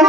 The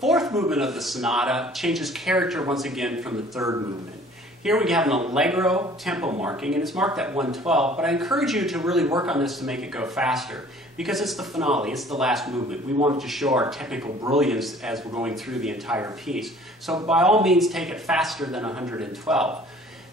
fourth movement of the sonata changes character once again from the third movement. Here we have an allegro tempo marking, and it's marked at 112, but I encourage you to really work on this to make it go faster, because it's the finale, it's the last movement. We want to show our technical brilliance as we're going through the entire piece. So by all means, take it faster than 112.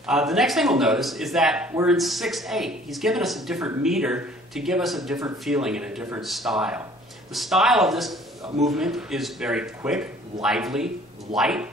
The next thing we'll notice is that we're in 6/8. He's given us a different meter to give us a different feeling and a different style. The style of this movement is very quick, lively, light.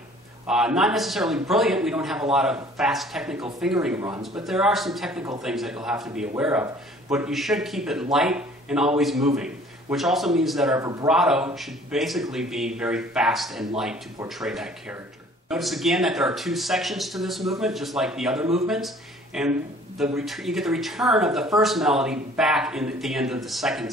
Not necessarily brilliant. We don't have a lot of fast technical fingering runs, but there are some technical things that you'll have to be aware of. But you should keep it light and always moving, which also means that our vibrato should basically be very fast and light to portray that character. Notice again that there are two sections to this movement, just like the other movements, and you get the return of the first melody back at the end of the second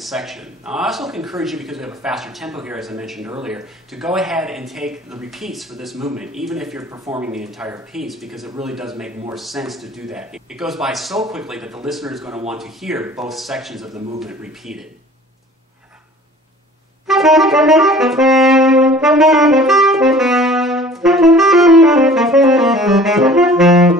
section. Now, I also encourage you, because we have a faster tempo here, as I mentioned earlier, to go ahead and take the repeats for this movement, even if you're performing the entire piece, because it really does make more sense to do that. It goes by so quickly that the listener is going to want to hear both sections of the movement repeated.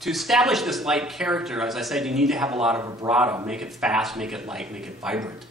To establish this light character, as I said, you need to have a lot of vibrato. Make it fast, make it light, make it vibrant.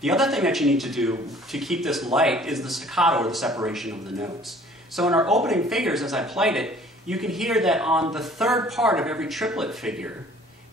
The other thing that you need to do to keep this light is the staccato, or the separation of the notes. So in our opening figures, as I played it, you can hear that on the third part of every triplet figure,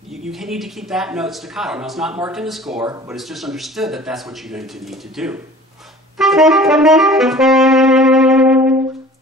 you need to keep that note staccato. Now, it's not marked in the score, but it's just understood that that's what you're going to need to do.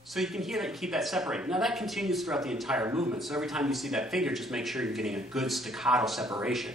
So you can hear that you keep that separated. Now that continues throughout the entire movement, so every time you see that figure, just make sure you're getting a good staccato separation.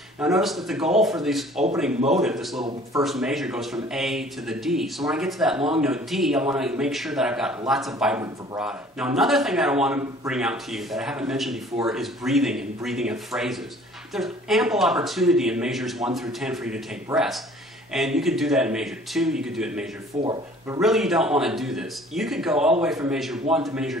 Now notice that the goal for this opening motive, this little first measure, goes from A to the D. So when I get to that long note D, I want to make sure that I've got lots of vibrant vibrato. Now another thing that I want to bring out to you that I haven't mentioned before is breathing and breathing of phrases. There's ample opportunity in measures 1 through 10 for you to take breaths. And you could do that in measure 2, you could do it in measure 4. But really you don't want to do this. You could go all the way from measure 1 to measure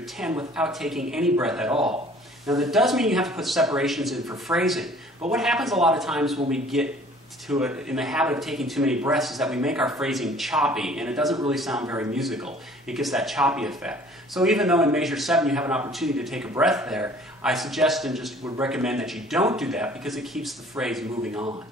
10 without taking any breath at all. Now that does mean you have to put separations in for phrasing. But what happens a lot of times when we get to it in the habit of taking too many breaths is that we make our phrasing choppy, and it doesn't really sound very musical. It gets that choppy effect. So even though in measure 7 you have an opportunity to take a breath there, I suggest and just would recommend that you don't do that, because it keeps the phrase moving on.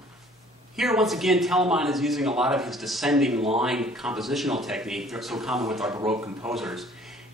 Here, once again, Telemann is using a lot of his descending line compositional technique, so common with our Baroque composers.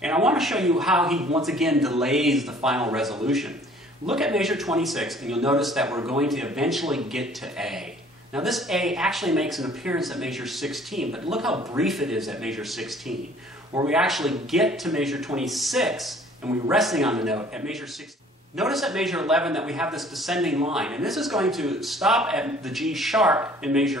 And I want to show you how he, once again, delays the final resolution. Look at measure 26, and you'll notice that we're going to eventually get to A. Now, this A actually makes an appearance at measure 16, but look how brief it is at measure 16, where we actually get to measure 26, and we're resting on the note at measure 16. Notice at measure 11 that we have this descending line, and this is going to stop at the G sharp in measure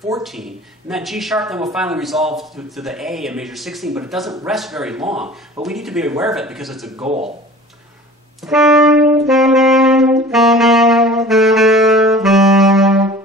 14, and that G sharp then will finally resolve to the A in measure 16, but it doesn't rest very long. But we need to be aware of it because it's a goal.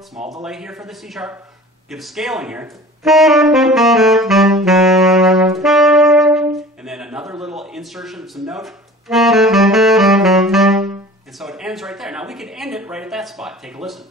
Small delay here for the C sharp. Get a scaling here. And then another little insertion of some note. And so it ends right there. Now we could end it right at that spot. Take a listen.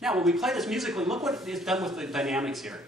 Now when we play this musically, look what is done with the dynamics here.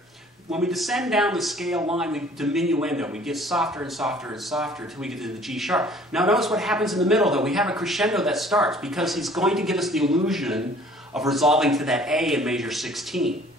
When we descend down the scale line, we diminuendo. We get softer and softer and softer until we get to the G sharp. Now notice what happens in the middle, though. We have a crescendo that starts because he's going to give us the illusion of resolving to that A in measure 16.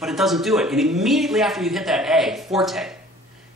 But it doesn't do it. And immediately after you hit that A, forte,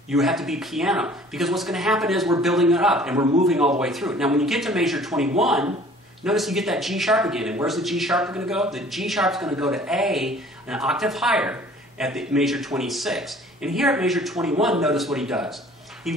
you have to be piano. Because what's going to happen is we're building it up and we're moving all the way through. Now when you get to measure 21, notice you get that G sharp again. And where's the G sharp going to go? The G sharp is going to go to A, an octave higher, at the measure 26. And here at measure 21, notice what he does.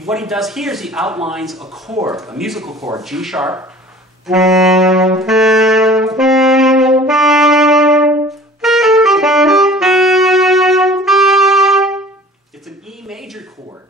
What he does here is he outlines a chord, a musical chord, G sharp. It's an E major chord.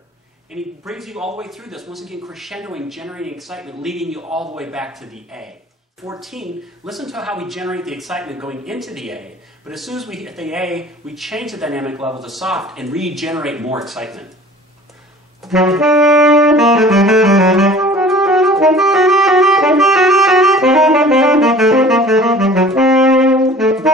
And he brings you all the way through this, once again crescendoing, generating excitement, leading you all the way back to the A. 14, listen to how we generate the excitement going into the A, but as soon as we hit the A, we change the dynamic level to soft and regenerate more excitement.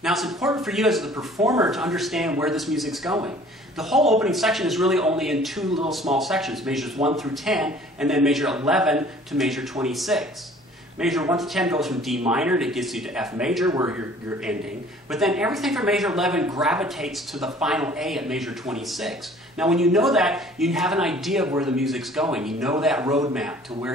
Now it's important for you as the performer to understand where this music's going. The whole opening section is really only in two little small sections, measures 1 through 10, and then measure 11 to measure 26. Measure 1 to 10 goes from D minor, and it gets you to F major, where you're ending. But then everything from measure 11 gravitates to the final A at measure 26. Now when you know that, you have an idea of where the music's going. You know that roadmap to where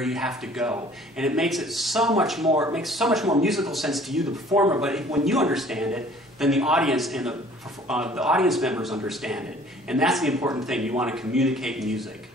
you have to go. And it makes it so much more, musical sense to you, the performer, but when you understand it, then the audience and the audience members understand it. And that's the important thing. You want to communicate music.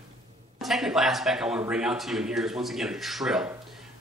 The technical aspect I want to bring out to you here is once again a trill.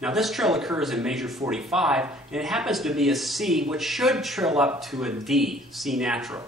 Now this trill occurs in measure 45, and it happens to be a C, which should trill up to a D, C natural.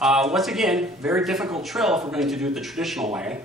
Once again, very difficult trill if we're going to do it the traditional way.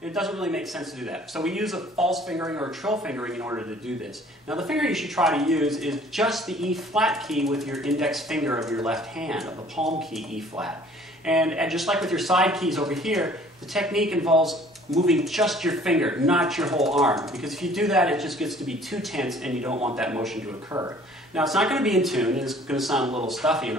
It doesn't really make sense to do that. So we use a false fingering or a trill fingering in order to do this. Now the finger you should try to use is just the E flat key with your index finger of your left hand, of the palm key E flat. And just like with your side keys over here, the technique involves moving just your finger, not your whole arm. Because if you do that, it just gets to be too tense and you don't want that motion to occur. Now it's not going to be in tune, it's going to sound a little stuffy and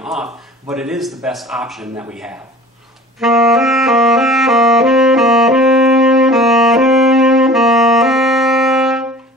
off, but it is the best option that we have.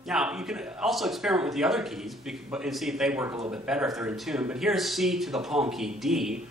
Now you can also experiment with the other keys and see if they work a little bit better if they're in tune. But here's C to the palm key D.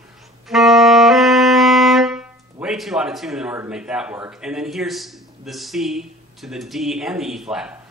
Way too out of tune in order to make that work. And then here's the C to the D and the E flat.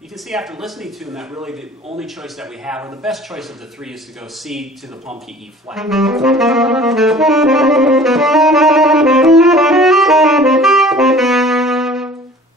You can see after listening to them that really the only choice that we have, or the best choice of the three, is to go C to the palm key E flat.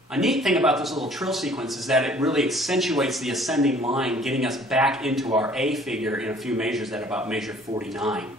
A neat thing about this little trill sequence is that it really accentuates the ascending line, getting us back into our A figure in a few measures at about measure 49.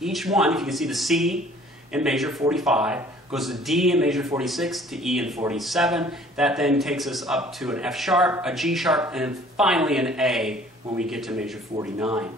Each one, if you can see the C in measure 45, goes to D in measure 46, to E in 47. That then takes us up to an F sharp, a G sharp, and finally an A when we get to measure 49.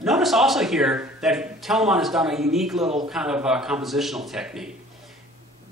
Notice also here that Telemann has done a unique little kind of compositional technique.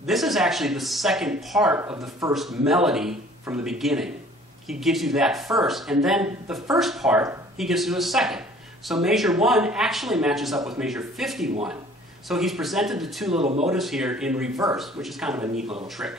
This is actually the second part of the first melody from the beginning. He gives you that first, and then the first part he gives you a second. So measure 1 actually matches up with measure 51. So he's presented the two little motives here in reverse, which is kind of a neat little trick.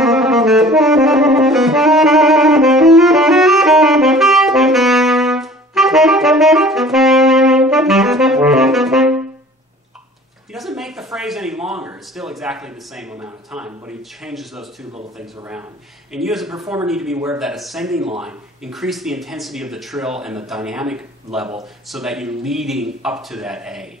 He doesn't make the phrase any longer. It's still exactly the same amount of time, but he changes those two little things around. And you as a performer need to be aware of that ascending line, increase the intensity of the trill and the dynamic level so that you're leading up to that A.